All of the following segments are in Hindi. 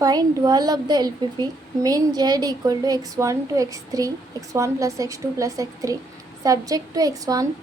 Find dual of the LPP. Mean z equal to x1 to x3, x1 plus x2 plus x3, subject to x1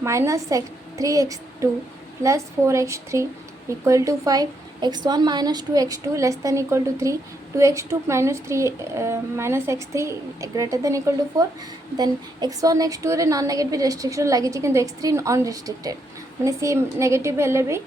minus x3 x2 plus 4x3 equal to 5, x1 minus 2x2 less than equal to 3, 2x2 minus 3 minus x3 greater than equal to 4. Then x1 x2 रे नॉन नेगेटिव रेस्ट्रिक्शन लगी किंतु x3 अनरेस्ट्रिक्टेड माने सी नेगेटिव हेले भी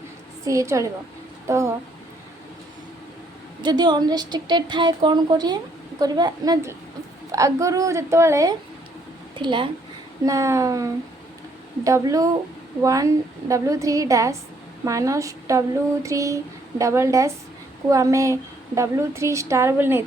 सी चलिबो. तो जदि अनरेस्ट्रिक्टेड थाए कौन करवा ना आगरू जिते थिला ना W1 W3 dash minus W3 double dash को आम W3 स्टार बोल नहीं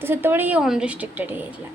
तो से ये अनरेस्ट्रिक्टेड होता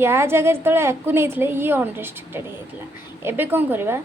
या जगह जो या नहीं ये अनरेस्ट्रिक्टेड होता. एबे कौन करवा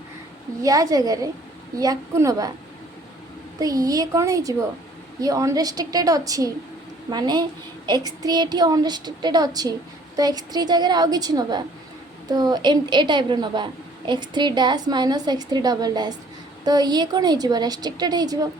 या जगह या नवा तो ये कौन हो ये अनरेस्ट्रिक्टेड अच्छी माने x3 ये अनरेस्ट्रिक्टेड अच्छी तो x3 जगह आउ कि नवा तो ए टाइप नवा x3 dash minus x3 double dash तो ये कौन हो रेस्ट्रिक्टेड हो जो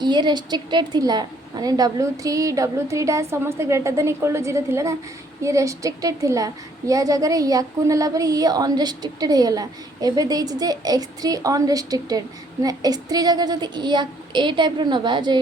ये रेस्ट्रिक्टेड थिला माने W3 डैश समस्त ग्रेटर देन इक्वल टू 0 थिला ना ये रेस्ट्रिक्टेड थिला या जगह या नेला पर ये अनरेस्ट्रिक्टेड होगला. एबे देइछि जे x3 अनरेस्ट्रिक्टेड ना x3 जगह जदि या ए टाइप रो नबा जे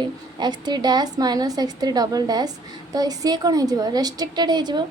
x3 dash minus x3 double dash तो सी कौन हो रेस्ट्रिक्टेड हो.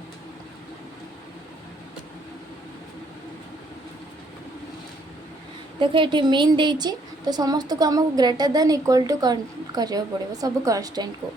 देखो ये मीन देइछि तो समस्त को आमको ग्रेटर देन इक्वल टू करिया पड़ो सब कांस्टेंट को.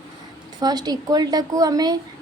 फर्स्ट इक्वलटा को आम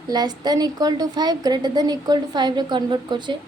less than equal to 5 greater than equal to 5 रे कन्वर्ट करछे.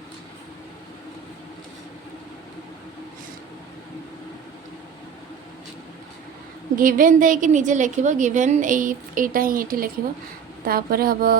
गिवन दे कि निजे लिखिबो गिवन एटा ही एठी लिखिबो तापर हबो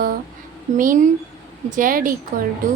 min z equal to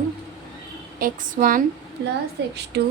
x1 plus x2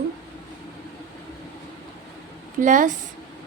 plus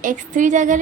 x3 जगह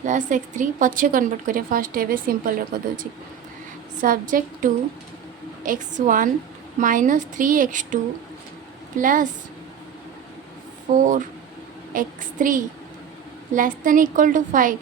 प्लस x3 पछे कन्वर्ट करिए फास्ट एबे सिंपल रख दूची subject to x1 minus 3x2 plus 4x3 less than equal to 5,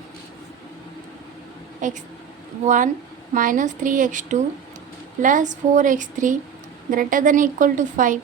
x1 minus 3x2 plus 4x3 greater than equal to 5,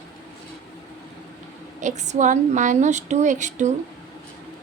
x1 minus 2x2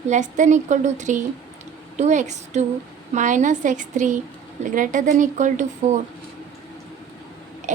less than equal to 3, 2x2 minus x3 greater than equal to 4,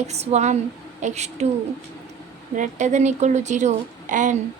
x1 x2 greater than equal to 0 and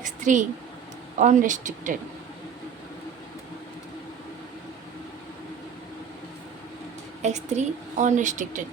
x3 unrestricted. x3 unrestricted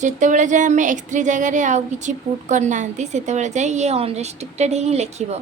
जिते बड़े जाए आम x3 जगह आउ कि पुट करना से जाए ये अनरेस्ट्रिक्टेड ही लिखिब.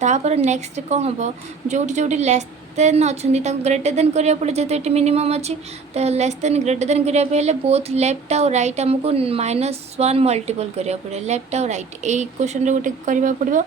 तापर नेक्स्ट कौन हम जो लेस देन अच्छा ग्रेटर देन करा पड़े जेहेतु ये मिनिमम अच्छी तो लेस देन ग्रेटर देन करा बोथ लेफ्ट आउ राइट आमको -1 मल्टीपल करा पड़े लेफ्ट आउ राइट यही क्वेश्चन रे गोटे करबा पड़ो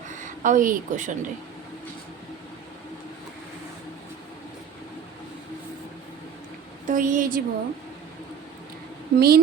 आ यही क्वेश्चन रे तो ये जीवो min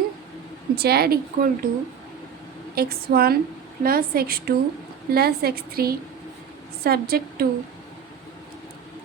z equal to x1 plus x2 plus x3 subject to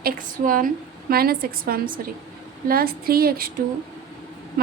x1 minus x1 sorry plus 3x2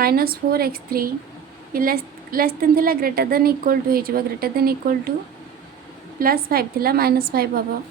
minus 4x3 ये लेस देन थिला ग्रेटर देन इक्वल टू हो greater than equal two plus 5 थिला माइनस 5 हम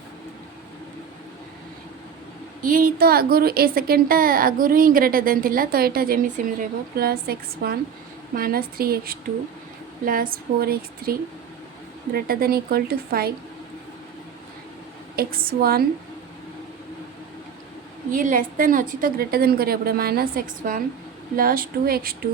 ये तो आगुरी ए सेकेंडटा आगुरी ही ग्रेटर देन थिला तो यहाँ जमी सेम रहा plus x1 minus 3x2 plus 4x3 greater than equal to 5, x1 ये लेस देन अच्छी तो ग्रेटर देन करिया पड़े minus x1 plus 2x2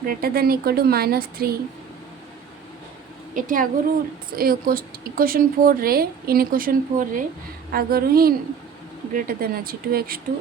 greater than equal to minus 3. ये आगुरी इक्वेशन 4 रे इन इक्वेशन 4 रे आगुरी ही ग्रेटर देन अच्छी 2x2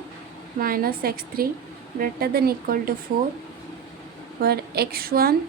minus x3 greater than equal to 4 पर x1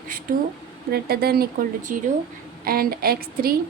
x2 greater than equal to 0 and x3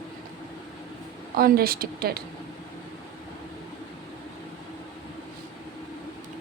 unrestricted.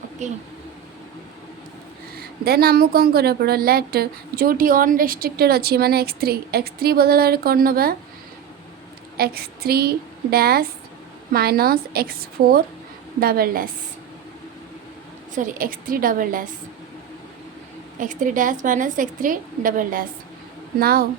Okay then आमको कौन करा पड़ो लेट जो अनरेस्ट्रिक्टेड अच्छी माने x3 बदल कौन नवा x3 dash minus x4 double dash, sorry x3 double dash, x3 dash minus x3 double dash. Now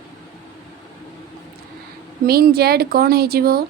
mean z कौन है जीवो,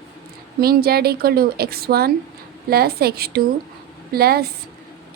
mean z equal to x1 plus x2 plus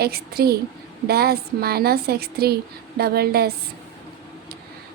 x3 dash minus x3 double dash.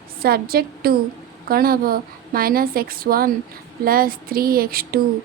Subject to कौन हम minus x1 plus 3x2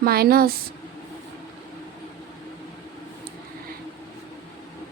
minus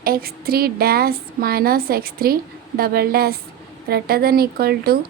x3 dash minus x3 double dash greater than equal to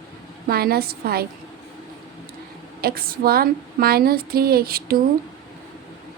minus 5. x1 minus 3x2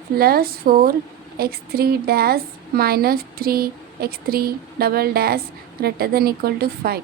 plus 4 x3 dash minus 3x3 double dash greater than equal to 5.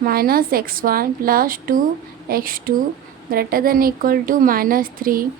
Minus x1 plus 2x2 greater than equal to minus 3.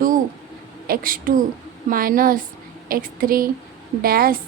2x2 minus x3 dash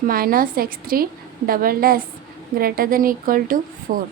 minus x3 double dash greater than equal to 4.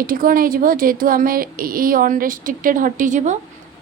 इटी कौन हो जेहेतु आम ये अनरेस्ट्रिक्टेड हटिଯିବ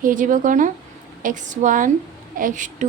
ହେଇଯିବ कौन x1 x2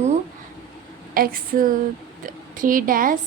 x3 dash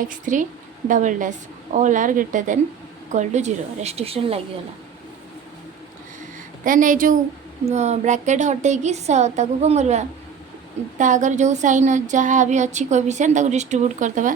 x3 double dash all are greater than equal to 0 restriction लगिगला. Then ये जो ब्रैकेट हटेगी ताको कौन करवा तागर जो साइन जहाँ भी अच्छी कोएफिशिएंट ताको डिस्ट्रीब्यूट करदबा.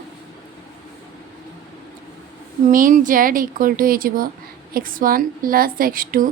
मीन z इक्वल टू हो x1 plus x2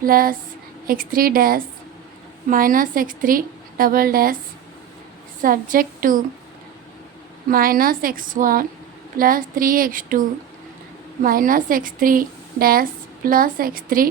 plus x3 dash minus x3 double dash subject to minus x1 plus 3x2 minus x3 dash plus x3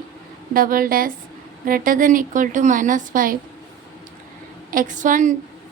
double dash greater than equal to minus 5. x1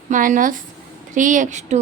minus 3x2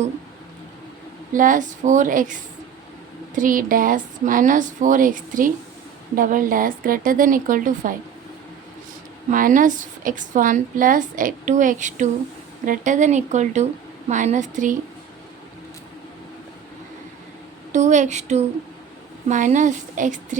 plus 4x3 dash minus 4x3 double dash greater than equal to 5. Minus x1 plus 2x2 greater than equal to minus 3. 2x2 minus x3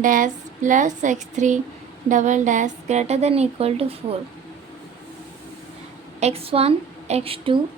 dash plus x3 double dash greater than equal to 4. x1 x2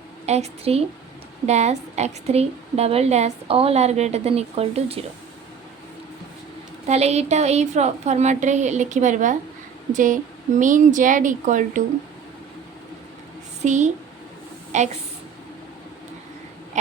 x3 dash x3 double dash all are greater than equal to 0. ताले इटा ये फॉर्मेट रे लिखि परबा जे min z equal to c x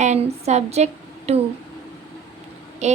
and subject to a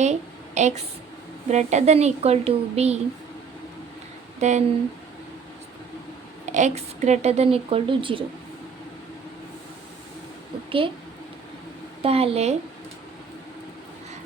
x greater than equal to b then x greater than equal to 0. Okay ताले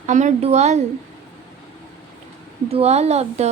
हमर dual of the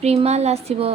primal आसीबो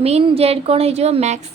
मीन z कौन हो मैक्स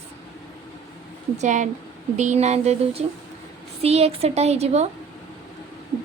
z d ना दे दूची c x टा हो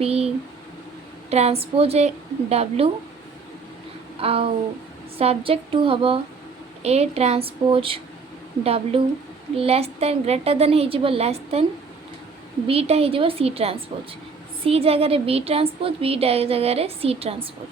b ट्रांसपोज w आउ सब्जेक्ट टू हम a transpose w less than greater than हो लेस देन b टा हो c ट्रांसपोज c जगह b ट्रांसपोज b जगह c transpose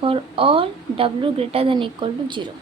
for all w greater than equal to 0.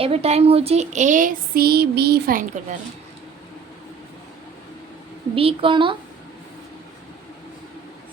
एबे टाइम हो जी a c b फाइंड करबार. b कौन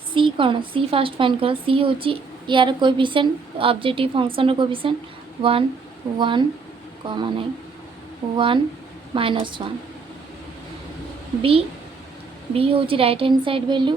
c कौन c फास्ट फाइंड कर. c हो जी यार कोएफिशिएंट ऑब्जेक्टिव फंक्शन रो कोएफिशिएंट 1 1 कॉमन है 1 माइनस 1. b हो right hand side value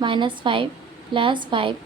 -5 +5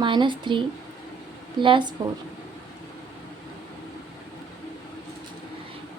-3 +4.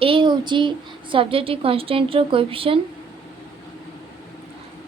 a हो सब्जेक्टिव कांस्टेंट रो कोएफिशिएंट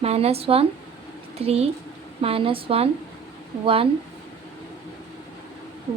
-1 3 -1 1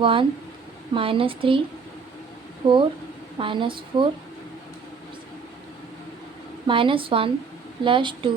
1 -3 4 -4 -1 +2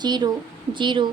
0 0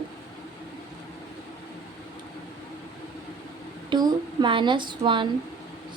2 -1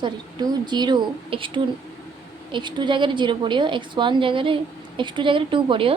सॉरी 2 0 x2 जगह 0 पड़ो x1 जगह x2 जगह 2 पड़ो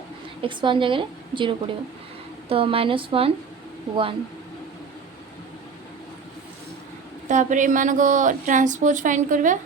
x1 जगह 0 पड़ो तो -1 1 तापर एमान को ट्रांसपोज फाइंड करबा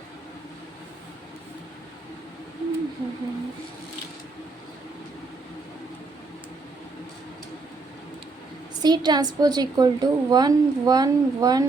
C transpose equal to 1 1 1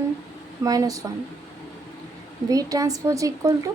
minus 1, B transpose equal to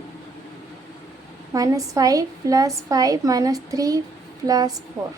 minus 5 plus 5 minus 3 plus 4,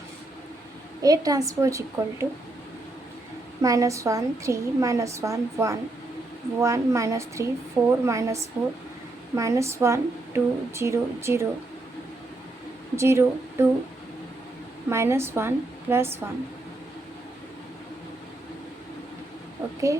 A transpose equal to minus 1 3 minus 1 1 1 minus 3 4 minus 4 minus 1 2 0 0 0 2 minus 1 plus 1. Okay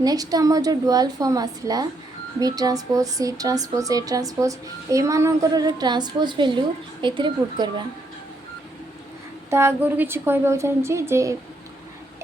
next आम जो डुअल फॉर्म आसला B transpose C transpose A transpose एमानकर जो ट्रांसपोज वैल्यू एथिरे पुट करबा ता आगुर किछि कहबा चाहूँची जे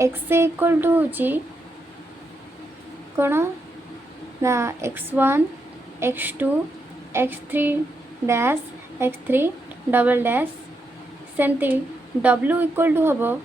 एक्स इक्वल टू होची कोन ना x1 x2 x3 dash x3 double dash सेमती W इक्वल टू हम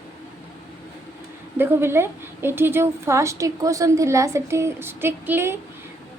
देख बिले ये जो फास्ट इक्वेशन थिला सेठी स्ट्रिक्टली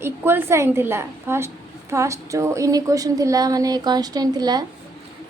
इक्वल साइन थिला फास्ट जो इन इक्वेशन थिला माने कांस्टेंट थिला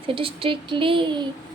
सेठी स्ट्रिक्टली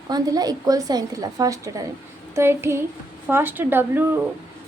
कौन थिला इक्वल साइन थिला फास्ट टारे तो ये फास्ट W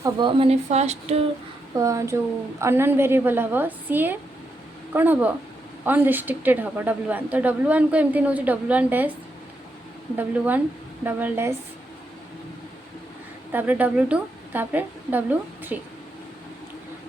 हम माने फास्ट जो अननोन वेरिएबल हम सी कौन हम अनरिस्ट्रिक्टेड हम W1 तो W1 को एमती नौ W1 dash W1 double dash तापर W2 तापर W3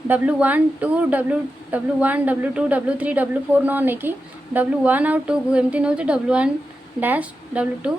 W1 2 W1 W2 W3 W4 न नहीं कि W1 और 2 को एमती नौ W1 dash W2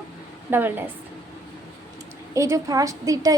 double dash ये जो फास्ट दीटा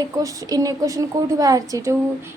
इन इक्वेशन कौट बाहर जो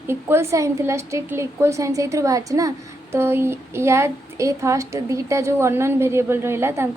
इक्वल साइन थिला स्ट्रिक्टली इक्वल साइन से बाहर ना तो या ए फास्ट दीटा जो अननोन वेरिएबल रहा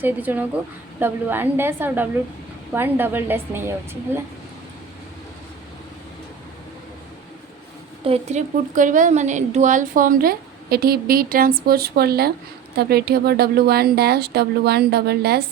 से दी जन को W1 डैश और W1 डबल डैश नहीं जाऊँगी तो ये पुट करवा माने डुअल फॉर्म रे एठी बी ट्रांसपोज पड़ला तापर एठी हम W1 dash W1 double dash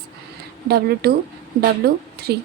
W2 W3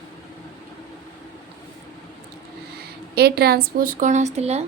A transpose कौन आसला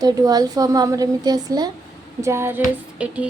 तो डुअल फॉर्म आमर एमती आसला जहाँ एठी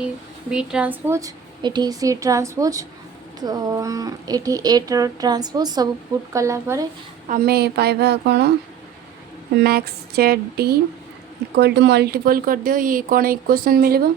बी ट्रांसपोज एठी सी ट्रांसपोज तो ये ए ट्रांसपोज सब पुट कला परे आमे पाइबा कौन max Z D equal to multiple कर दियो ये कौन इक्वेशन मिलेबो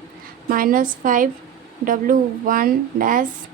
-5 W1 डैश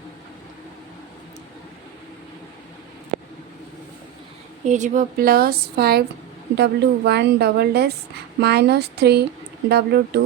ये जीवो +5 W1 double dash -3 W2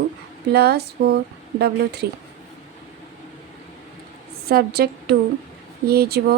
+4 W3 subject to ये जीवो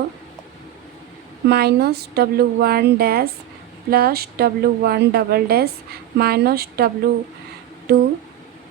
-W1 dash plus W1 double dash -W2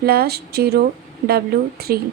plus 0 W3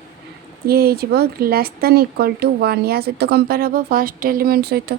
ये जीवो लेस देन इक्वल टू 1 या सहित कंपेयर हम फर्स्ट एलिमेंट सहित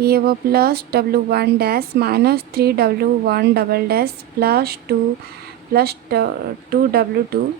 ये वो plus W1 dash -3 W1 double dash plus 2 W2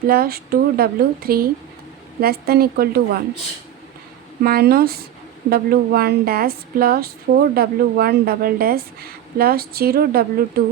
plus 2 W3 less than equal to 1 minus W1 dash plus 4 W1 double dash plus 0 W2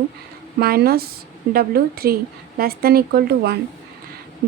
minus W3 less than equal to 1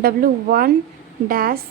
W1 dash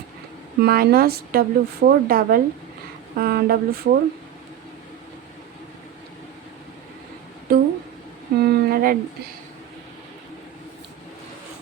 minus W4 double W4 2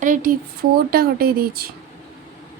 अरे ठीक 4टा हटे दीची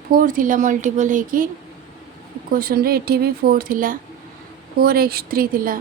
4 थिला मल्टीपल है कि क्वेश्चन रे एठी भी 4 थिला 4x3 थिला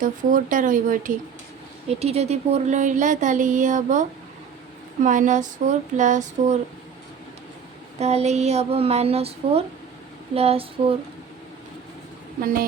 तो 4टा रहिबो एठी जदि 4 लइला ताले ये हबो -4 + 4 ताले ये हबो -4 + 4 माने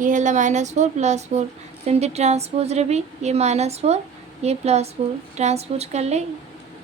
ये हला -4 + 4 सेमती ट्रांसपोज रे भी ये -4 ये +4 ट्रांसपोज कर ले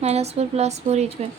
-4 + 4 इच में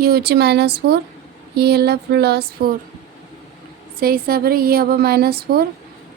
ये होची -4 ये हला +4 से हिसाब रे ये हबो -4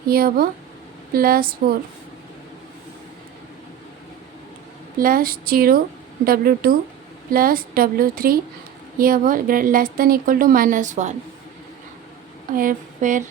ये हबो +4 प्लस 0 W2 प्लस W3 ये हम लेस देन इक्वल टू -1 फिर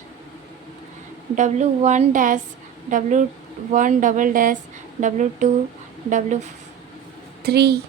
W1 dash W1 double dash W2 W3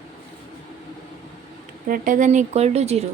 greater than equal to 0।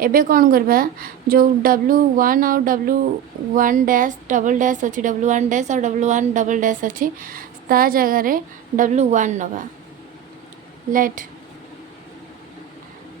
एबे कौन करबा जो W1 और W1 डैश डबल डैश अच्छी W1 डैश और W1 डबल डैश अच्छी ता जगह रे W1 नवा let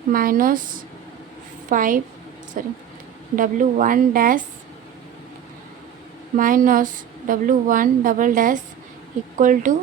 -5 sorry W1 dash minus W1 double dash equal to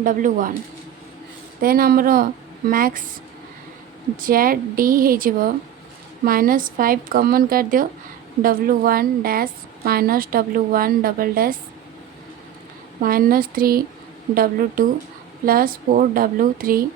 W1 then हमर मैक्स ZD हो -5 कॉमन कर दियो W1 dash minus W1 double dash -3 W2 plus 4 W3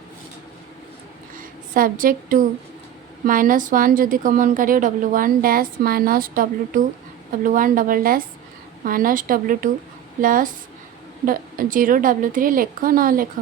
subject to -1 जदि कॉमन करियो W1 dash minus W2 W1 double dash minus W2 plus 0 W3 लेख न लेख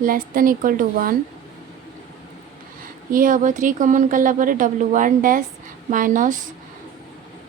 लेस देन इक्वल टू 1 ये हम 3 कॉमन कला पर W1 dash minus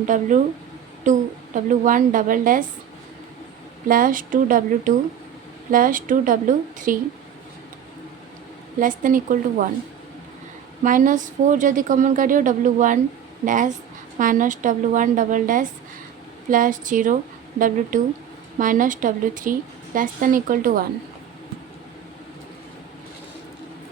W2 W1 double dash plus 2 W2 plus 2 W3 less than equal to 1 -4 जदि कॉमन करियो W1 dash minus W1 double dash plus 0 W2 minus W3 less than equal to 1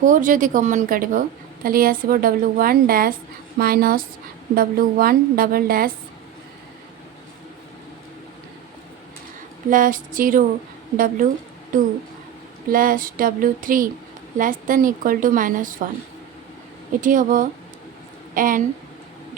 4 जदि कॉमन काढ़िबो ताले ये आसीबो W1 dash minus W1 double dash plus 0 W2 plus W3 less than equal to -1 इटी हबो n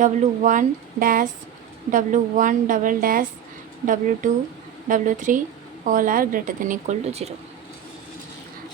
W1 dash W1 double dash W2 W3 all are greater than equal to 0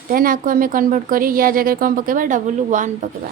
then आपको हमें कन्वर्ट करी या जगह कौन पकेबा W1 पकेबा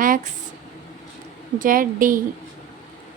max ZD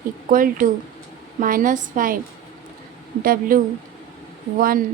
equal to -5 W1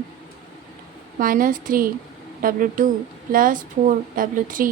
-3 W2 plus 4 W3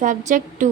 subject to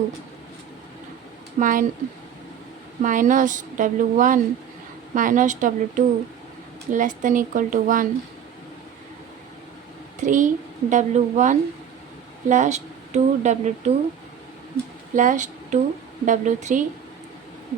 minus W1 minus W2 less than equal to 1 3 W1 plus 2 W2 plus 2 W3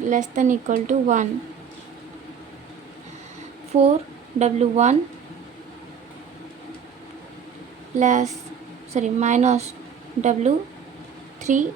less than equal to 1 4 W1 plus sorry minus W3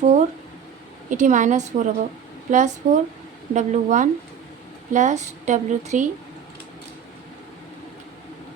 4 इटी -4 हम प्लस 4 W1 प्लस W3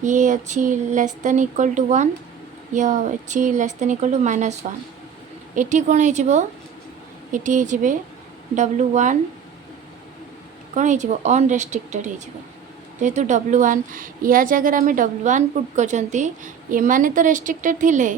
ये अच्छी लेस देन इक्वल टू 1 या अच्छी लेस देन इक्वल टू -1 एटी कौन हो W1 कौन हो अनरेस्ट्रिक्टेड हो जेहेतु W1 या जगह आम W1 पुट कर माने तो रेस्ट्रिक्टेड थिले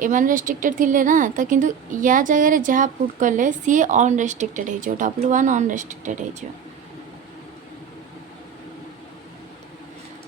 एमान रेस्ट्रिक्टेड थिले ना तो किंतु या जगह जहाँ पुट कले सी अनरेस्ट्रिक्टेड हो W1 अनरेस्ट्रिक्टेड हो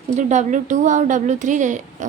किंतु W2 और W3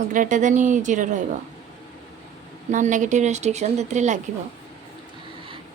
ग्रेटर देन 0 रहिबो नॉन नेगेटिव रेस्ट्रिक्शन तेरे लागिबो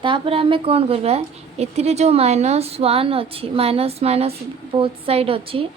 तापर आमे कौन करबा एथिरे जो -1 अच्छी माइनस माइनस बोथ साइड अच्छी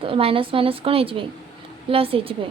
तो माइनस माइनस कौन हो प्लस हो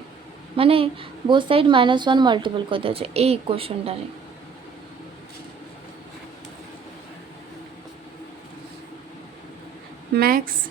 माने बोथ साइड -1 मल्टीपल कर दे ए इक्वेशन टारे max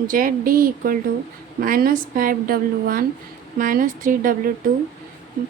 ZD equal to -5 W1 -3 W2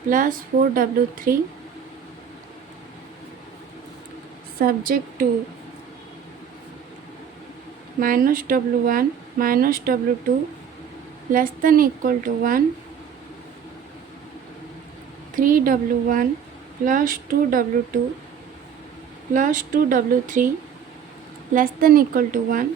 plus 4 W3 subject to -W1 -W2 less than equal to 1 3 W1 plus 2 W2 plus 2 W3 less than equal to 1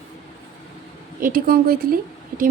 एटी कौन कही एटी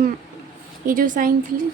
ये जो साइन थी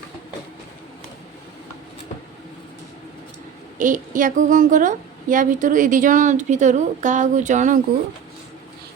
या को कौन कर या भितर ये दुई जन भितर क्या जन को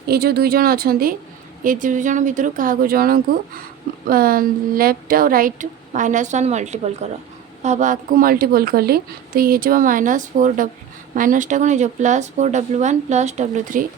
ये जो दुई जन अच्छा ये दुई जन भितर क्या जन को लेफ्ट और राइट -1 मल्टीपल कर भाव आपको मल्टीपल कली तो ये हो -4 माइनसटा कौन हो +4W1 + W3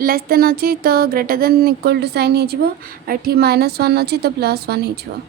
लेस देन अच्छी तो greater than equal to sign हो -1 अच्छी तो +1 हो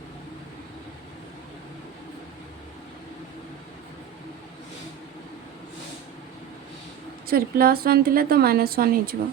सॉरी +1 थिला तो -1 हो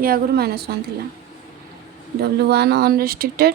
ये आगुरी -1 थिला W1 unrestricted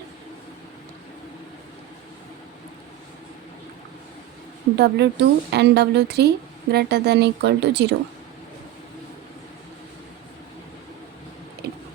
W2 and W3 greater than equal to 0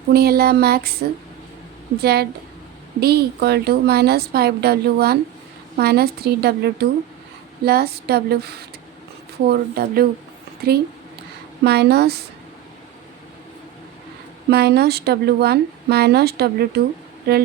पुणी है max Z D equal to -5W1 -3W2 plus W4W3 minus W1 minus W2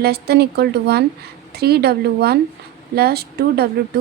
less than equal to 1 3W1 plus 2W2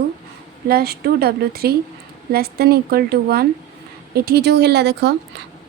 plus 2W3 less than equal to 1 इठी जो है देख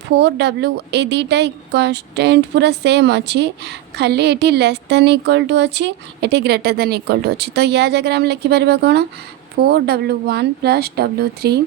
4W ए दीटा कांस्टेंट पूरा सेम अच्छी खाली एटी लेस देन इक्वल टू अच्छी एटी ग्रेटर देन इक्वल टू अच्छी तो या जगह हम लिखिपर कौन 4W1 plus W3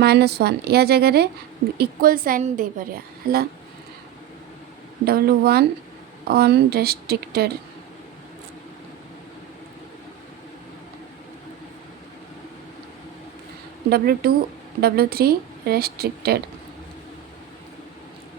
-1 या जगह इक्वल साइन दे पारिया है W1 unrestricted W2 W3 restricted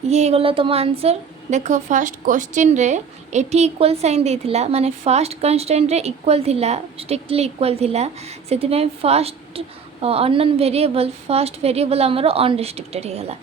ये गला तुम आंसर देख फास्ट क्वेश्चन रे एठी इक्वल साइन देथिला माने फास्ट कांस्टेंट रे इक्वल थिला स्ट्रिक्टली इक्वल थिला सेति में fast unknown variable fast variable हमर अनरेस्ट्रिक्टेड हे गला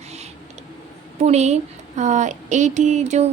पुणी एठी जो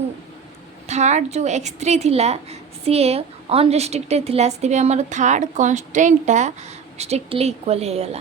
थर्ड जो x3 थिला सी अनरेस्ट्रिक्टेड थिला सेति में हमर थर्ड कांस्टेंटटा स्ट्रिक्टली इक्वल हे गला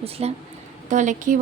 बुझला तो लिखी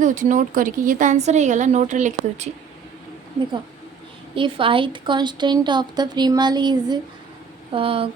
दूँ नोट करके ये तो आंसर हो गला नोट रे लिखी दूँ देख if ith constant of the primal is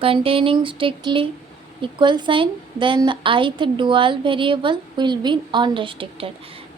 containing strictly equal sign then ith dual variable will be unrestricted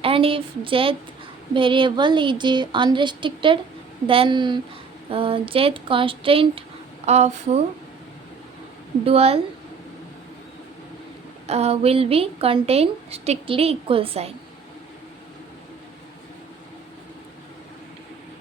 and if jth variable is unrestricted then jth constant of dual will be contain strictly equal sign